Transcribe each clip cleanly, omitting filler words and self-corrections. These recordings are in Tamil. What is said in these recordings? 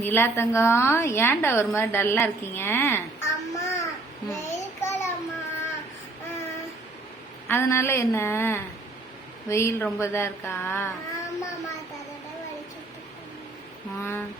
நிலா தங்கம், ஏன்டா ஒரு மாதிரி டல்லா இருக்கீங்க? அதனால என்ன, வெயில் ரொம்ப இதா இருக்கா?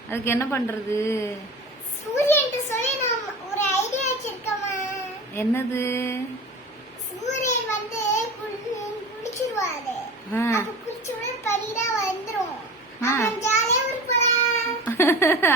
அதுக்கு என்ன பண்றது? என்னது?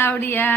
அப்படியா?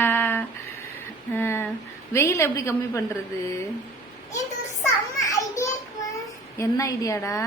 வெயில் எப்படி கம்மி பண்றது? என்ன ஐடியாடா?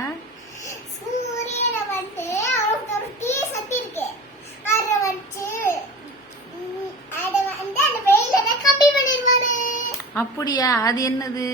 அப்படியா? அது என்னது?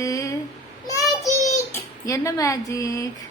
என்ன மேஜிக்?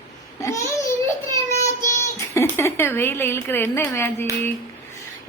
வெயில இழுக்கிற என்ன மேஜிக்?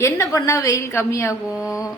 என்ன பண்ணா வெயில் கம்மியாகும்?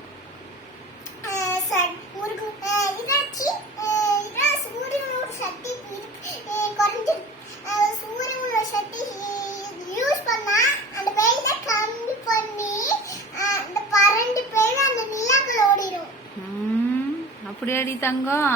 அப்படியாடி தங்கம்?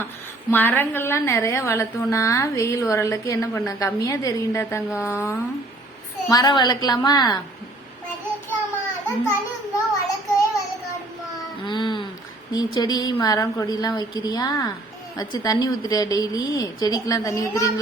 மரங்கள்லாம் நிறைய வளர்த்தோம்னா வெயில் ஓரளவுக்கு என்ன பண்ண கம்மியா தெரியும்டா தங்கம். மரம் வளர்க்கலாமா? நீ செடி மரம் கொடியெல்லாம் வைக்கிறியா? வச்சு தண்ணி ஊத்துறியா? டெய்லி செடிக்கெல்லாம் தண்ணி ஊத்துறீங்களா?